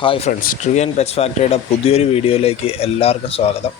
Hi friends, ട്രിവിയൻ pets ഫാക്ടറിയുടെ പുതിയൊരു വീഡിയോയിലേക്ക് എല്ലാവർക്കും സ്വാഗതം.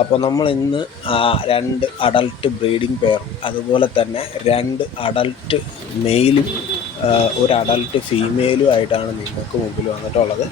അപ്പോൾ നമ്മൾ ഇന്ന് 2 അഡൽട്ട് ബ്രീഡിംഗ് പെയറും അതുപോലെ തന്നെ 2 അഡൽട്ട് മെയിലും 1 അഡൽട്ട് ഫീമെയിലും ആയിട്ടാണ് നിങ്ങൾക്ക് മുമ്പിൽ വന്നിട്ടുള്ളത്.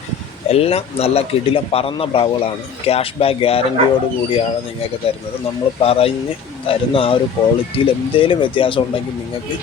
എല്ലാം നല്ല കിടിലം പറന്ന പ്രാവുകളാണ്. ക്യാഷ് ബാക്ക് ഗ്യാരൻറ്റിയോട് കൂടിയാണ് നിങ്ങൾക്ക് തരുന്നത്. നമ്മൾ പറഞ്ഞ് തരുന്ന ആ ഒരു ക്വാളിറ്റിയിൽ എന്തെങ്കിലും വ്യത്യാസം ഉണ്ടെങ്കിൽ നിങ്ങൾക്ക്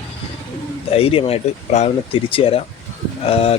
ധൈര്യമായിട്ട് പ്രാവിനെ തിരിച്ചു തരാം,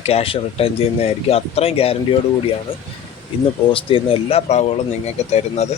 ക്യാഷ് റിട്ടേൺ ചെയ്യുന്നതായിരിക്കും. അത്രയും ഗ്യാരൻറ്റിയോട് കൂടിയാണ് ഇന്ന് പോസ്റ്റ് ചെയ്യുന്ന എല്ലാ പ്രാവുകളും നിങ്ങൾക്ക് തരുന്നത്.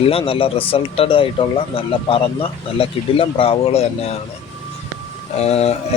എല്ലാം നല്ല റിസൾട്ടഡ് ആയിട്ടുള്ള നല്ല പറന്ന നല്ല കിടിലം പ്രാവുകൾ തന്നെയാണ്.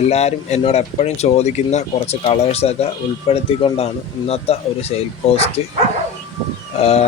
എല്ലാവരും എന്നോട് എപ്പോഴും ചോദിക്കുന്ന കുറച്ച് കളേഴ്സൊക്കെ ഉൾപ്പെടുത്തിക്കൊണ്ടാണ് ഇന്നത്തെ ഒരു സെയിൽ പോസ്റ്റ്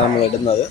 നമ്മൾ ഇടുന്നത്.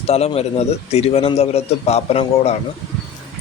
സ്ഥലം വരുന്നത് തിരുവനന്തപുരത്ത് പാപ്പനംകോടാണ്.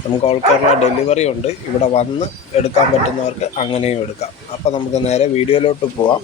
നമുക്ക് ഓൾ കേരള ഡെലിവറി ഉണ്ട്. ഇവിടെ വന്ന് എടുക്കാൻ പറ്റുന്നവർക്ക് അങ്ങനെയും എടുക്കാം. അപ്പോൾ നമുക്ക് നേരെ വീഡിയോയിലോട്ട് പോവാം.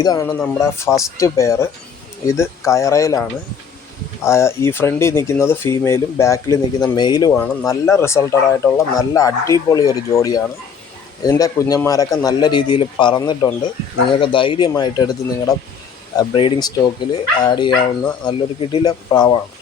ഇതാണ് നമ്മുടെ ഫസ്റ്റ് പെയർ. ഇത് കയറയിലാണ്. ഈ ഫ്രണ്ടിൽ നിൽക്കുന്നത് ഫീമെയിലും ബാക്കിൽ നിൽക്കുന്ന മെയിലുമാണ്. നല്ല റിസൾട്ടഡ് ആയിട്ടുള്ള നല്ല അടിപൊളി ഒരു ജോഡിയാണ്. ഇതിൻ്റെ കുഞ്ഞന്മാരൊക്കെ നല്ല രീതിയിൽ പറന്നിട്ടുണ്ട്. നിങ്ങൾക്ക് ധൈര്യമായിട്ട് എടുത്ത് നിങ്ങളുടെ ബ്രീഡിംഗ് സ്റ്റോക്കിൽ ആഡ് ചെയ്യാവുന്ന നല്ലൊരു കിടില പ്രാവാണ്.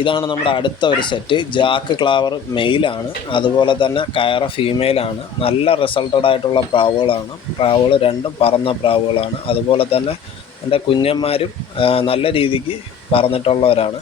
ഇതാണ് നമ്മുടെ അടുത്ത ഒരു സെറ്റ്. ജാക്ക് ക്ലാവർ മെയിലാണ്, അതുപോലെ തന്നെ കയറ ഫീമെയിലാണ്. നല്ല റിസൾട്ടഡ് ആയിട്ടുള്ള പ്രാവുകളാണ്. പ്രാവുകൾ രണ്ടും പറന്ന പ്രാവുകളാണ്. അതുപോലെ തന്നെ എൻ്റെ കുഞ്ഞന്മാരും നല്ല രീതിക്ക് പറന്നിട്ടുള്ളവരാണ്.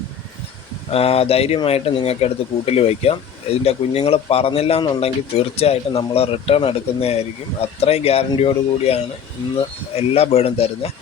ധൈര്യമായിട്ട് നിങ്ങൾക്കെടുത്ത് കൂട്ടിൽ വയ്ക്കാം. ഇതിൻ്റെ കുഞ്ഞുങ്ങൾ പറന്നില്ല എന്നുണ്ടെങ്കിൽ തീർച്ചയായിട്ടും നമ്മൾ റിട്ടേൺ എടുക്കുന്നതായിരിക്കും. അത്രയും ഗ്യാരൻറ്റിയോട് കൂടിയാണ് ഇന്ന് എല്ലാ ബേർഡും തരുന്നത്.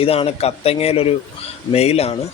ഇതാണ് കത്തങ്ങയിലൊരു മെയിലാണ്,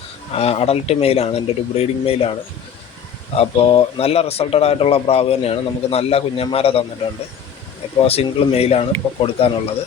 അഡൽട്ട് മെയിലാണ്, എൻ്റെ ഒരു ബ്രീഡിംഗ് മെയിലാണ്. അപ്പോൾ നല്ല റിസൾട്ടഡ് ആയിട്ടുള്ള പ്രാവ് തന്നെയാണ്. നമുക്ക് നല്ല കുഞ്ഞന്മാരെ തന്നിട്ടുണ്ട്. ഇപ്പോൾ സിംഗിൾ മെയിലാണ് ഇപ്പോൾ കൊടുക്കാനുള്ളത്.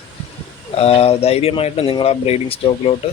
ധൈര്യമായിട്ട് നിങ്ങളെ ബ്രീഡിംഗ് സ്റ്റോക്കിലോട്ട്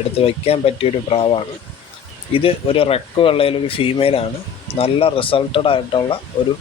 എടുത്ത് വയ്ക്കാൻ പറ്റിയൊരു പ്രാവാണ്. ഇത് ഒരു റെക്ക് വെള്ളയിലൊരു ഫീമെയിലാണ്. നല്ല റിസൾട്ടഡ് ആയിട്ടുള്ള ഒരു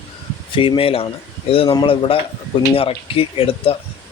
ഫീമെയിലാണ്. ഇത് നമ്മളിവിടെ കുഞ്ഞിറക്കി എടുത്ത,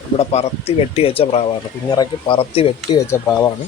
ഇവിടെ പറത്തി വെട്ടി വെച്ച പ്രാവാണ്. കുഞ്ഞിറക്കി പറത്തി വെട്ടി വെച്ച പ്രാവാണ്.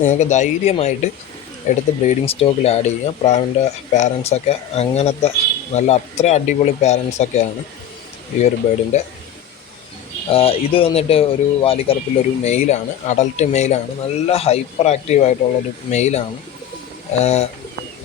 നിങ്ങൾക്ക് ധൈര്യമായിട്ട് എടുത്ത് ബ്രീഡിംഗ് സ്റ്റോക്കിൽ ആഡ് ചെയ്യാം. പ്രാവിൻ്റെ പാരൻസൊക്കെ അങ്ങനത്തെ നല്ല അത്ര അടിപൊളി പാരൻസൊക്കെയാണ് ഈ ഒരു ബേർഡിൻ്റെ. ഇത് വന്നിട്ട് ഒരു വാലിക്കറുപ്പിലൊരു മെയിലാണ്, അഡൽട്ട് മെയിലാണ്. നല്ല ഹൈപ്പർ ആക്റ്റീവ് ആയിട്ടുള്ളൊരു മെയിലാണ്.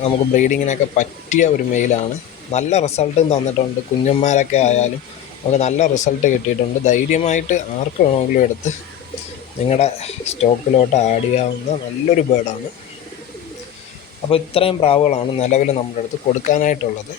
നമുക്ക് ബ്രീഡിങ്ങിനൊക്കെ പറ്റിയ ഒരു മെയിലാണ്. നല്ല റിസൾട്ടും തന്നിട്ടുണ്ട്. കുഞ്ഞന്മാരൊക്കെ ആയാലും നമുക്ക് നല്ല റിസൾട്ട് കിട്ടിയിട്ടുണ്ട്. ധൈര്യമായിട്ട് ആർക്ക് വേണമെങ്കിലും എടുത്ത് നിങ്ങളുടെ സ്റ്റോക്കിലോട്ട് ആഡ് ചെയ്യാവുന്ന നല്ലൊരു ബേർഡാണ്. അപ്പോൾ ഇത്രയും പ്രാവുകളാണ് നിലവിൽ നമ്മുടെ അടുത്ത് കൊടുക്കാനായിട്ടുള്ളത്.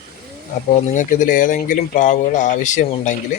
അപ്പോൾ നിങ്ങൾക്കിതിൽ ഏതെങ്കിലും പ്രാവുകൾ ആവശ്യമുണ്ടെങ്കിൽ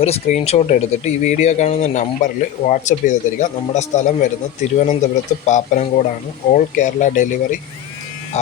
ഒരു സ്ക്രീൻഷോട്ട് എടുത്തിട്ട് ഈ വീഡിയോ കാണുന്ന നമ്പറിൽ വാട്സപ്പ് ചെയ്ത് തരിക. നമ്മുടെ സ്ഥലം വരുന്നത് തിരുവനന്തപുരത്ത് പാപ്പനംകോടാണ്. ഓൾ കേരള ഡെലിവറി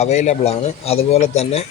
അവൈലബിൾ ആണ്. അതുപോലെ തന്നെ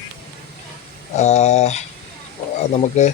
നമുക്ക്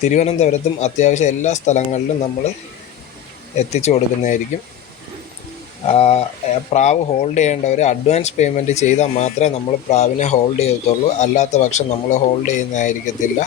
തിരുവനന്തപുരത്തും അത്യാവശ്യം എല്ലാ സ്ഥലങ്ങളിലും നമ്മൾ എത്തിച്ചു കൊടുക്കുന്നതായിരിക്കും. പ്രാവ് ഹോൾഡ് ചെയ്യേണ്ടവർ അഡ്വാൻസ് പേയ്മെൻറ്റ് ചെയ്താൽ മാത്രമേ നമ്മൾ പ്രാവിനെ ഹോൾഡ് ചെയ്യത്തുള്ളൂ. അല്ലാത്ത പക്ഷം നമ്മൾ ഹോൾഡ് ചെയ്യുന്നതായിരിക്കത്തില്ല.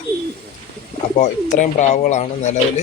അപ്പോൾ ഇത്രയും പ്രാവുകളാണ് നിലവിൽ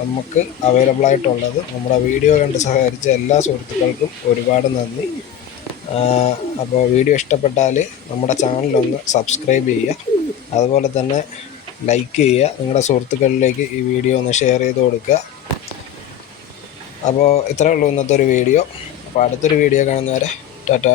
നമുക്ക് അവൈലബിൾ ആയിട്ടുള്ളത്. നമ്മുടെ വീഡിയോ കണ്ട് സഹകരിച്ച എല്ലാ സുഹൃത്തുക്കൾക്കും ഒരുപാട് നന്ദി. അപ്പോൾ വീഡിയോ ഇഷ്ടപ്പെട്ടാൽ നമ്മുടെ ചാനലൊന്ന് സബ്സ്ക്രൈബ് ചെയ്യുക, അതുപോലെ തന്നെ ലൈക്ക് ചെയ്യുക. നിങ്ങളുടെ സുഹൃത്തുക്കളിലേക്ക് ഈ വീഡിയോ ഒന്ന് ഷെയർ ചെയ്ത് കൊടുക്കുക. അപ്പോൾ ഇത്രയേ ഉള്ളൂ ഇന്നത്തെ ഒരു വീഡിയോ. അപ്പോൾ അടുത്തൊരു വീഡിയോ കാണുന്നവരെ ടാറ്റാ.